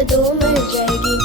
निकालो तो मर जाएगी,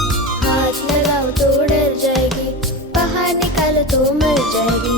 हाथ लगाओ तो डर जाएगी, बाहर निकालो तो मर जाएगी।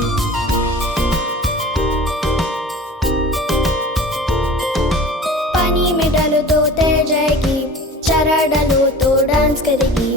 पानी में डालो तो तैर जाएगी, चारा डालो तो डांस करेगी।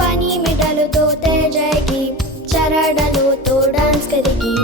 पानी में डालो तो तैर जाएगी, चारा डालो तो डांस करेगी।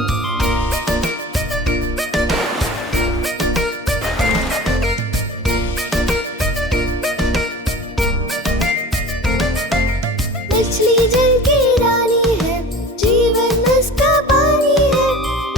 मछली जल की रानी है, जीवन उसका पानी है।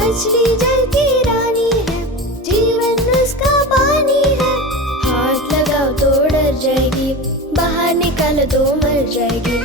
मछली जल की रानी है, जीवन उसका पानी है। हाथ लगाओ तो डर जाएगी, बाहर निकालो तो मर जाएगी।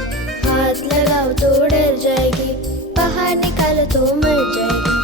हाथ लगाओ तो डर जाएगी, बाहर निकालो तो मर जाएगी।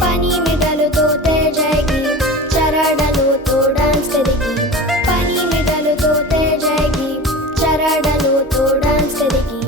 पानी में डालो तो तैर जाएगी, चारा डालो तो डांस करेगी। पानी में डालो तो तैर जाएगी, चारा डालो तो डांस करेगी।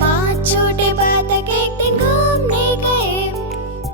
पांच छोटे बतख एक दिन घूमने गए,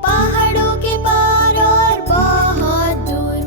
पहाड़ों के पार और बहुत दूर।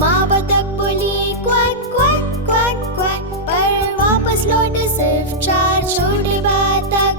माँ बतख बोली क्वैक क्वैक क्वैक क्वैक, पर वापस लौटे सिर्फ चार छोटे बतख।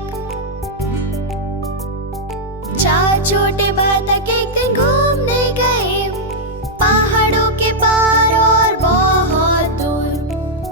चार छोटे बतख एक दिन घूमने गए, पहाड़ों के पार और बहुत दूर।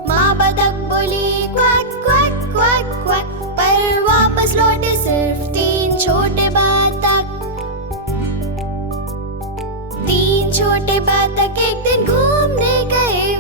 माँ बतख बोली क्वैक क्वैक क्वैक क्वैक, पर वापस लौटे सिर्फ तीन छोटे बतख। तीन छोटे बतख एक दिन घूमने गए,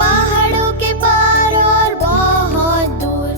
पहाड़ों के पार और बहुत दूर।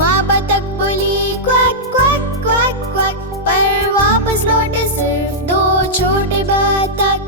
माँ बतख बोली क्वैक क्वैक क्वैक क्वैक, पर वापस लौटे सिर्फ दो छोटे बतख।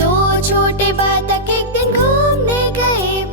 दो छोटे बतख एक दिन घूमने गए,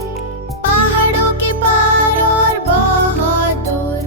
पहाड़ों के पार और बहुत दूर।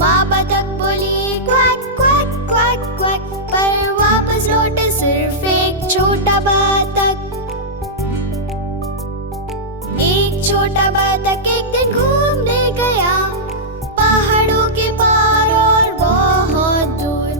माँ बतख बोली क्वैक क्वैक क्वैक क्वैक, पर वापस लौटे सिर्फ एक छोटा बतख। एक छोटा बतख एक दिन घूमने गया, पहाड़ों के पार और बहुत दूर।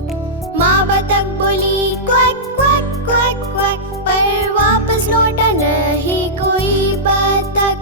माँ बतख बोली क्वैक क्वैक क्वैक क्वैक, पर वापस लौटा नहीं कोई बतख।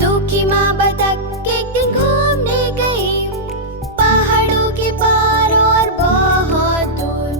दुखी माँ बतख एक दिन घूमने गई, पहाड़ों के पार और बहुत दूर।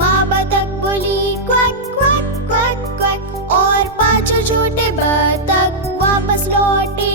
माँ बतख बोली क्वैक क्वैक क्वैक क्वैक, और पांचों छोटे बतख वापस लौटे।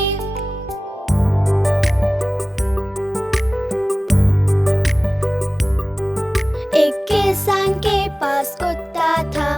एक किसान के पास कुत्ता था,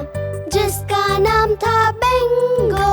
जिसका नाम था बेंगो।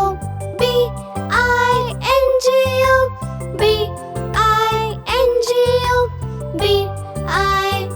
B-I-N-G-O, B-I-N-G-O, B-I-N-G-O,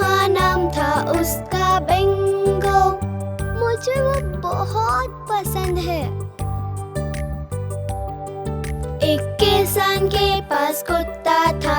हाँ नाम था उसका बेंगो। मुझे वो बहुत पसंद है। एक किसान के पास कुत्ता था,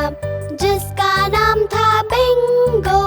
जिसका नाम था बेंगो।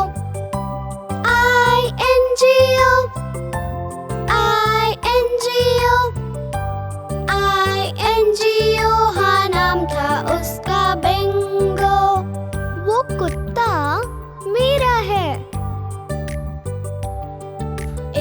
I-N-G-O, I-N-G-O, I-N-G-O, हाँ नाम था उसका बेंगो। वो कुत्ता मेरा है।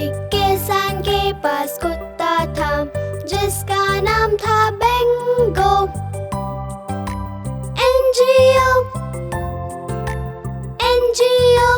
एक किसान के पास कुत्ता था, जिसका नाम था बेंगो। N-G-O, N-G-O,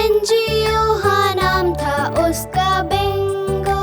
N-G-O, हाँ नाम था उसका बेंगो।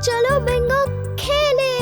चलो बेंगो खेले।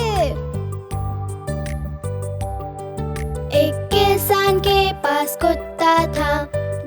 एक किसान के पास कुत्ता था,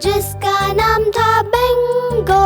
जिसका नाम था बेंगो।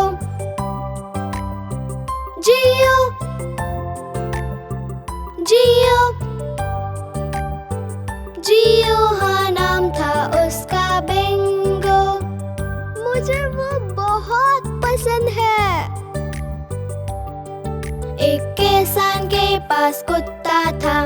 जियो जियो जियो, हाँ नाम था उसका बेंगो। मुझे वो बहुत पसंद है। एक किसान के पास कुत्ता था,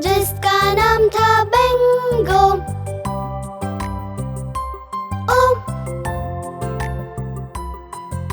जिसका नाम था बेंगो। ओ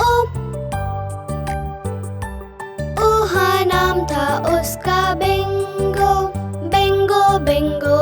ओ ओ, हाँ नाम था उसका बेंगो। बेंगो बेंगो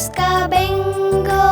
उसका बिंगो।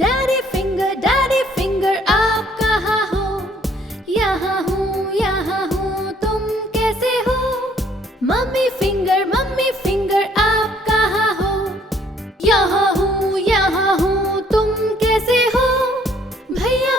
डैडी फिंगर आप कहाँ हो? यहाँ हूँ, तुम कैसे हो? मम्मी फिंगर आप कहाँ हो? यहाँ हूँ, तुम कैसे हो? भैया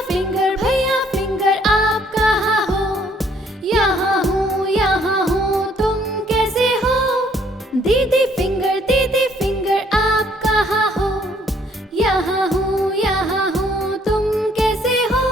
फिंगर आप कहाँ हो? यहाँ हूँ, तुम कैसे हो? दीदी फिंगर आप कहाँ हो? यहाँ हूँ, तुम कैसे हो?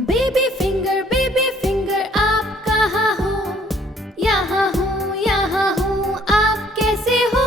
बेबी फिंगर आप कहाँ हो? यहाँ हूँ, आप कैसे हो?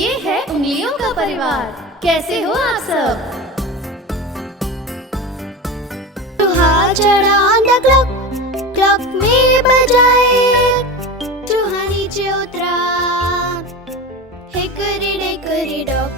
ये है उंगलियों का परिवार। कैसे हो आप सब? चूहा चढ़ा on the clock, क्लॉक में बजाए। चूहा नीचे उतरा, hickory dickory dock.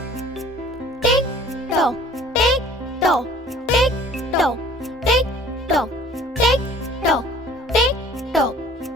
Tick tock, tick tock, tick tock, tick tock, tick tock, tick tock,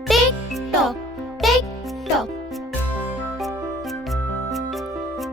tick tock, tick tock.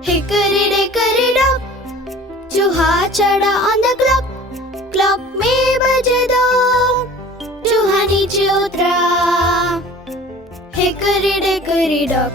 Hickory dickory dock, चूहा चढ़ा on the clock, क्लॉक में बजे दो। चूहा नीचे उतरा, hickory dickory dock.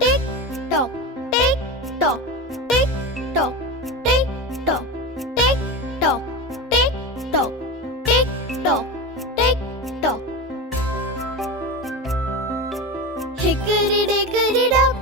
Tick tock, tick tock, tick tock, tick tock, tick tock, tick tock, tick tock, tick tock. Hickory dickory dock,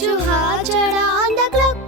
चूहा चढ़ा on the clock,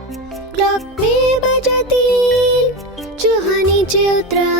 क्लॉक में बजा 3। चूहा नीचे उतरा,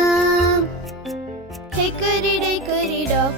hickory dickory dock.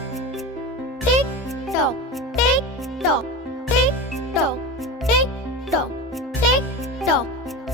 Tick tock, tick tock, tick tock, tick tock, tick tock,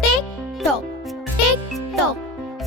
tick tock, tick tock,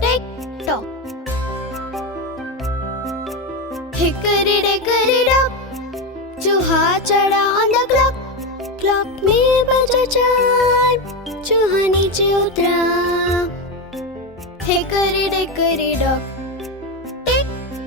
tick tock. Hickory dickory dock, चूहा चढ़ा on the clock, clock में बजा 4। चूहा नीचे उतरा, hickory dickory dock. Tick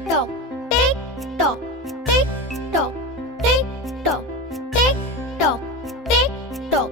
tock, tick tock, tick tock, tick tock, tick tock, tick tock,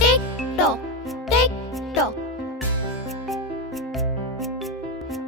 tick tock, tick tock.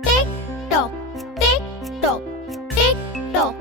Tick tock, tick tock, tick tock,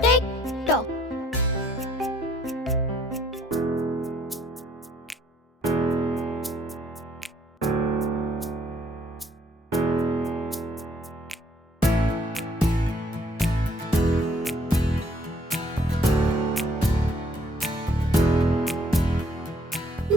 tick tock.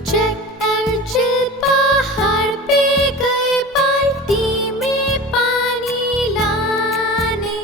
Jack and Jill पहाड़ पे गए बाल्टी में पानी लाने।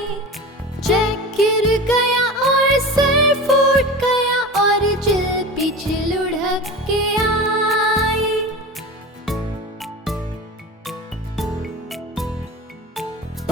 जैक गिर गया और सर फूट गया और जिल पीछे लुढ़क के आई।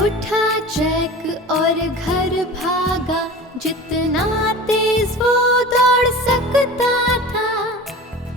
उठा जैक और घर भागा, जितना तेज वो दौड़ सकता था।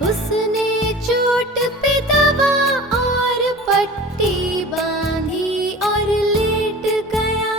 उसने चोट पे दवा और पट्टी बांधी और लेट गया।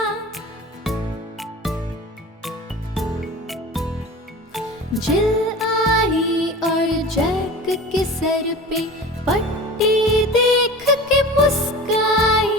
जिल आई और जैक के सर पे पट्टी देख के मुस्काई।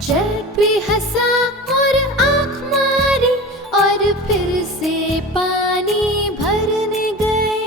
जैक भी हंसा और आंख मारी और फिर से पानी भरने गए।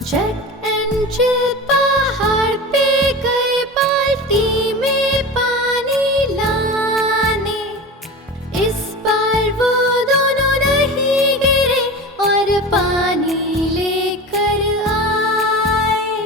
जैक एंड जिल पहाड़ पे गए बाल्टी में पानी लाने। इस बार वो दोनों नहीं गिरे और पानी लेकर आए।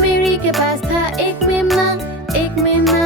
मेरी के पास था एक मेमना, एक मेमना,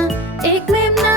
एक मेमना।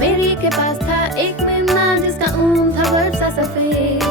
मेरी के पास था एक मेमना जिसका ऊन था बर्फ सा सफेद।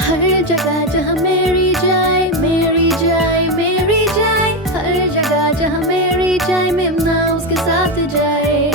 हर जगह जहाँ मेरी जाए, मेरी जाए, मेरी जाए। हर जगह जहाँ मेरी जाए, मेमना उसके साथ जाए।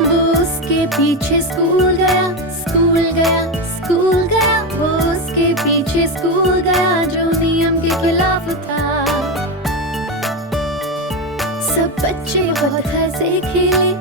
वो उसके पीछे स्कूल गया, स्कूल स्कूल गया, वो उसके पीछे स्कूल गया जो नियम के खिलाफ था। सब बच्चे बहुत हंसे खेले,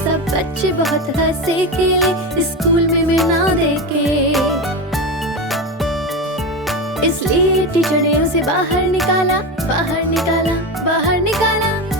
सब बच्चे बहुत हंसे खेले स्कूल में मिलना देके। इसलिए टीचर ने उसे बाहर निकाला।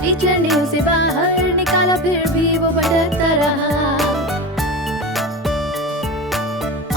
टीचर ने उसे बाहर निकाला, फिर भी वो भटकता रहा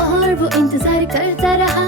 और वो इंतजार करता रहा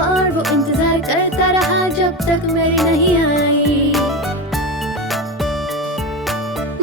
और वो इंतजार करता रहा जब तक मेरी नहीं आई।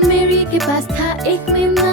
मेरी के पास था एक मेमना।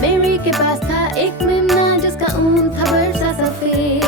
मेरी के पास था एक मेमना जिसका ऊन था बरसा सफेद।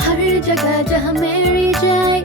हर जगह जहाँ मेरी जाए,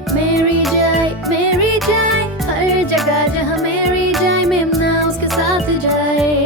हर जगह जहाँ मेरी जाए मेमना उसके साथ जाए।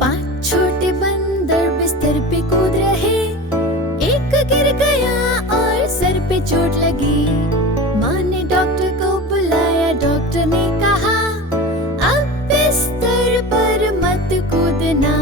पांच छोटे बंदर बिस्तर पे कूद रहे। एक गिर गया और सर पे चोट लगी। माँ ने डॉक्टर को बुलाया, डॉक्टर ने कहा अब बिस्तर पर मत कूदना।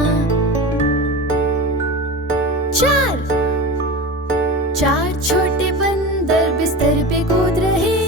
चार छोटे बंदर बिस्तर पे कूद रहे।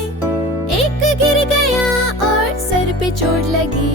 एक गिर गया और सर पे चोट लगी।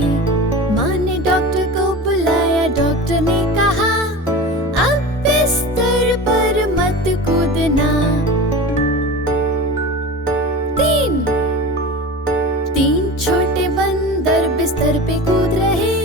माँ ने डॉक्टर को बुलाया, डॉक्टर ने कहा अब बिस्तर पर मत कूदना। तीन छोटे बंदर बिस्तर पे कूद रहे।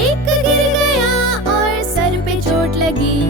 एक गिर गया और सर पे चोट लगी।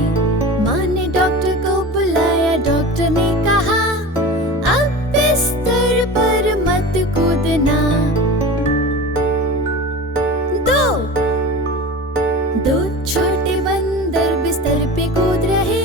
माँ ने डॉक्टर को बुलाया, डॉक्टर ने कहा अब बिस्तर पर मत कूदना। दो छोटे बंदर बिस्तर पे कूद रहे।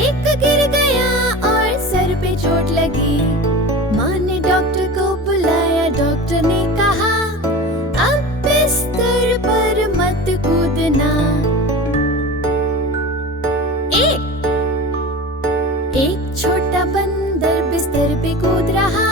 एक गिर गया और सर पे चोट लगी। माँ ने डॉक्टर को बुलाया, डॉक्टर ने कहा अब बिस्तर पर मत कूदना। एक छोटा बंदर बिस्तर पे कूद रहा।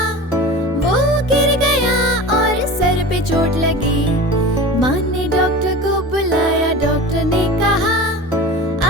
वो गिर गया और सर पे चोट लगी। माँ ने डॉक्टर को बुलाया, डॉक्टर ने कहा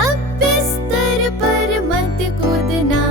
अब बिस्तर पर मत कूदना।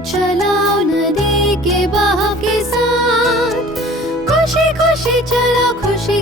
चलाओ नदी के बहाव के साथ। खुशी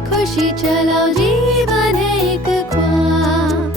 खुशी चलाओ जीवन है एक ख्वाब।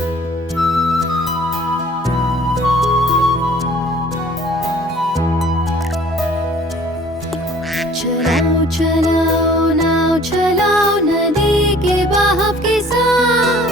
चलाओ नदी के बहाव के साथ।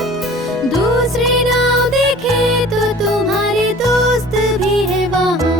दूसरी नाव देखे तो तुम्हारे दोस्त भी है वहाँ।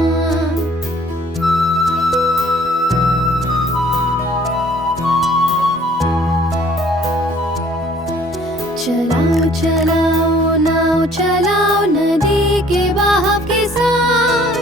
चलाओ नदी के बहाव के साथ।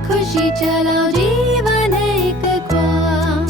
खुशी चलाओ जीवन है एक ख्वाब।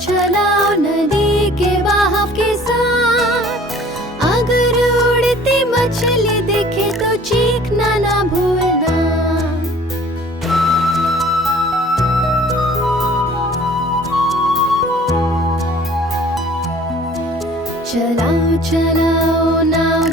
चलाओ नदी के बहाव के साथ। अगर उड़ती मछली देखे तो चीखना ना भूलना।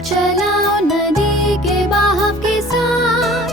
चलाओ नदी के बहाव के साथ।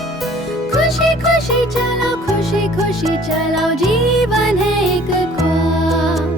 खुशी चलाओ जीवन है एक ख्वाब।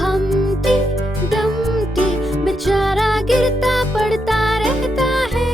हमटी डमटी बेचारा गिरता पड़ता रहता है।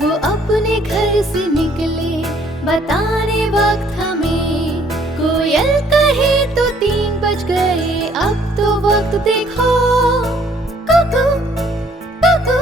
वो अपने घर से निकले बताने वक्त हमें। कोयल कहे तो 3 बज गए, अब तो वक्त देखो। कुकू कुकू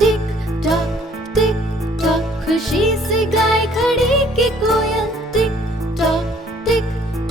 टिक टॉक खुशी से गाय खड़ी की कोयल। टिक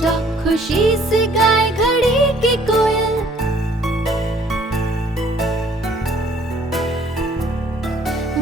टॉक खुशी से गाय खड़ी की कोयल।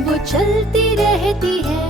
वो चलती रहती है,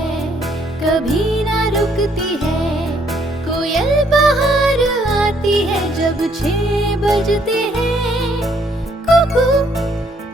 कभी ना रुकती है। कोयल बाहर आती है जब 6 बजते हैं। कुकू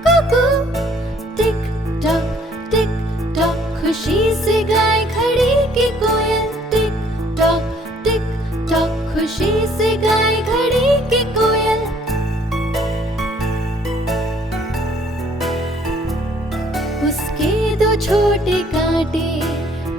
कुकू टिक टॉक खुशी से गाय खड़ी की कोयल। टिक टॉक खुशी से गाय खड़ी की कोयल। उसके 2 छोटे कांटे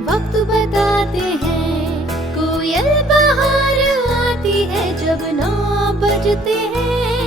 वक्त बताते हैं। कोयल बाहर आती है जब 9 बजते हैं।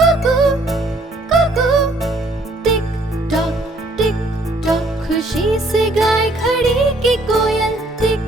कुकू कुकू टिक टॉक खुशी से गाय खड़ी की कोयल। टिक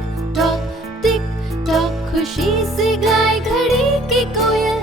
टॉक खुशी से गाय खड़ी की कोयल।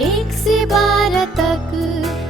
1 से 12 तक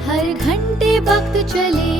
हर घंटे वक्त चले।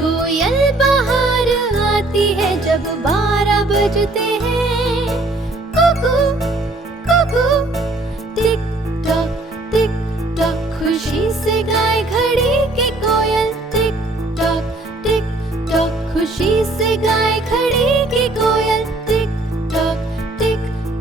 कोयल बाहर आती है जब 12 बजते हैं। कुकू कुकू टिक टॉक खुशी से गाय खड़ी की कोयल। टिक टॉक खुशी से गाय खड़ी की कोयल। टिक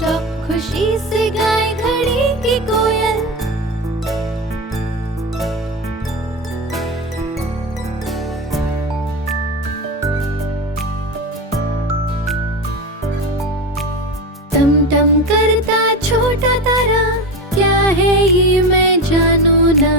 टॉक खुशी से गाय खड़ी की कोयल। टम टम करता छोटा तारा, क्या है ये मैं जानू ना।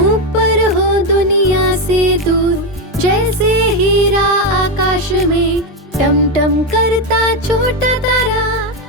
ऊपर हो दुनिया से दूर, जैसे हीरा आकाश में। टम टम करता छोटा तारा,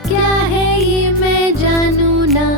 क्या है ये मैं जानू ना।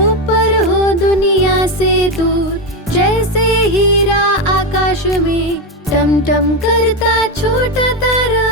ऊपर हो दुनिया से दूर, जैसे हीरा आकाश में। टम टम करता छोटा तारा,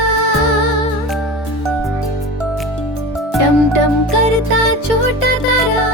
टम टम करता छोटा तारा,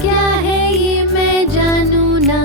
क्या है ये मैं जानू ना।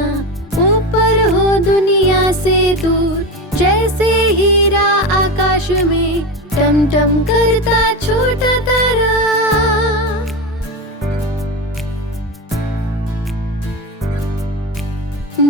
ऊपर हो दुनिया से दूर, जैसे हीरा आकाश में। टम टम करता छोटा तारा।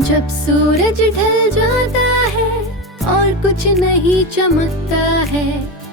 जब सूरज ढल जाता है और कुछ नहीं चमकता है,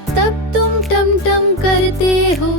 तब तुम टम टम करते हो,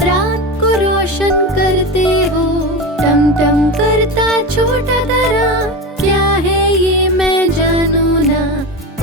रात को रोशन करते हो। टम टम करता छोटा तारा, क्या है ये मैं जानू ना।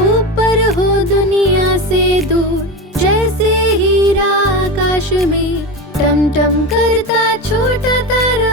ऊपर हो दुनिया से दूर, जैसे हीरा आकाश में। टम टम करता छोटा तारा।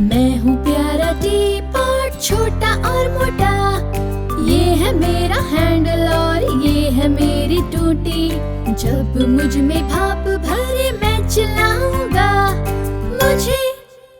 मैं हूँ प्यारा टीपॉट, छोटा और मोटा। ये है मेरा हैंडल और ये है मेरी टूटी। जब मुझ में भाप भरे मैं चिल्लाऊंगा, मुझे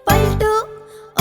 पलटो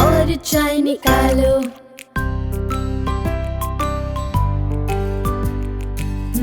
और चाय निकालो।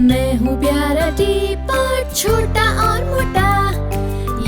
मैं हूँ प्यारा टीपॉट, छोटा और मोटा।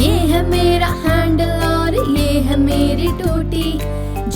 ये है मेरा हैंडल और ये है मेरी टोटी।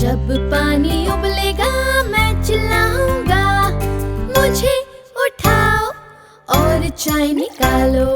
जब पानी उबलेगा मैं चिल्लाऊंगा, मुझे उठाओ और चाय निकालो।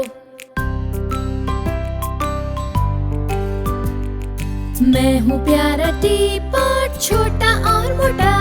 मैं हूँ प्यारा टीपॉट, छोटा और मोटा।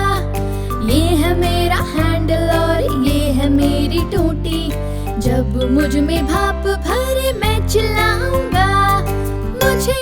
ये है मेरा हैंडल और ये है मेरी टोटी। जब मुझ में भाप भरे मैं चिल्लाऊंगा, मुझे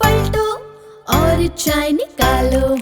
पलटो और चाय निकालो।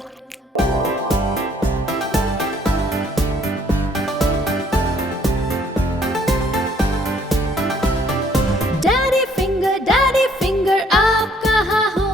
डैडी फिंगर आप कहाँ हो?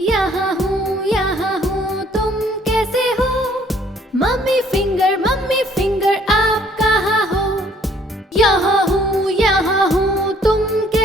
यहाँ हूँ, तुम कैसे हो? मम्मी फिंगर आप कहाँ हो? यहाँ हूँ, तुम कैसे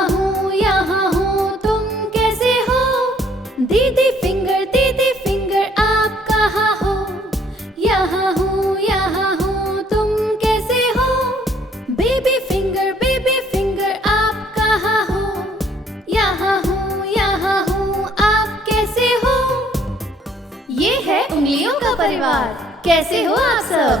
उंगलियों का परिवार, कैसे हो आप सब?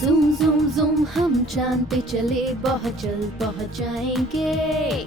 ज़ूम ज़ूम ज़ूम हम चांद पे चले, बहुत जल्द पहुंच जाएंगे।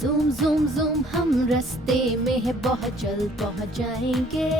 ज़ूम ज़ूम ज़ूम हम रास्ते में है, बहुत जल्द पहुंच जाएंगे।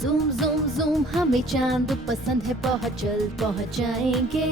ज़ूम ज़ूम ज़ूम हमें चांद पसंद है, बहुत जल्द पहुंच जाएंगे।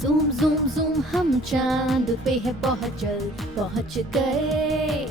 ज़ूम ज़ूम ज़ूम हम चांद पे है, बहुत जल्द पहुंच गए।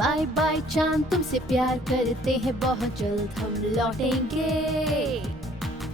बाय बाय चांद, तुमसे प्यार करते हैं, बहुत जल्द हम लौटेंगे।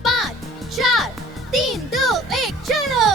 5 4 3 2 1 चलो।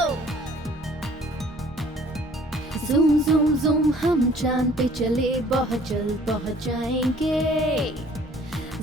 ज़ूम ज़ूम ज़ूम हम चांद पे चले, बहुत जल्द पहुंच जाएंगे।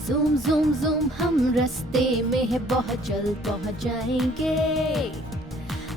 ज़ूम ज़ूम ज़ूम हम रास्ते में है, बहुत जल्द पहुंच जाएंगे।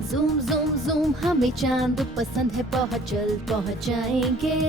ज़ूम ज़ूम ज़ूम हमें चांद पसंद है, बहुत जल्द पहुंच जाएंगे।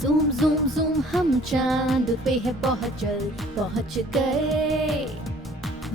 ज़ूम ज़ूम ज़ूम हम चांद पे है, बहुत जल्द पहुंच गए।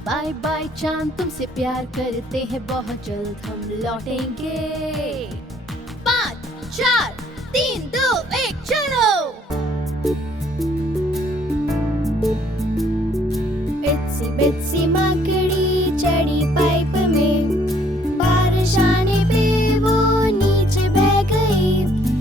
बाय बाय चांद, तुमसे प्यार करते हैं, बहुत जल्द हम लौटेंगे। 5 4 3 2 1 चलो। इत्सी बित्सी मकड़ी चढ़ी पाइप में, बारिश आने पे वो नीचे बह गई।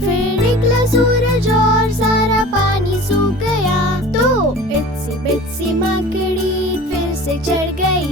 फिर निकला सूरज और सारा पानी सूख गया, तो इत्सी बित्सी मकड़ी फिर से चढ़ गई।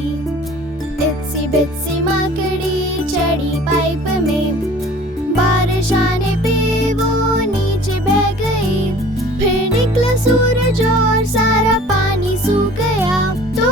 इत्सी बित्सी मकड़ी चढ़ी पाइप में, बारिश आने पे वो नीचे बह गई। फिर निकला सूरज और सारा पानी सूख गया, तो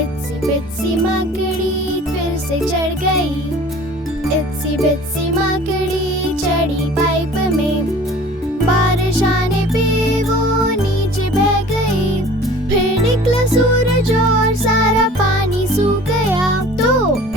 इत्सी बित्सी मकड़ी फिर से चढ़ गई। इत्सी बित्सी मकड़ी चढ़ी पाइप में, बारिश आने पे वो नीचे बह गई। फिर निकला सूरज और सारा पानी सूख गया, तो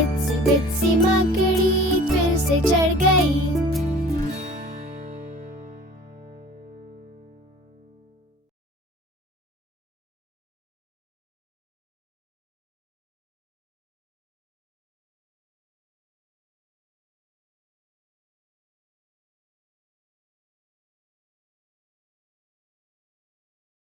इत्सी बित्सी मकड़ी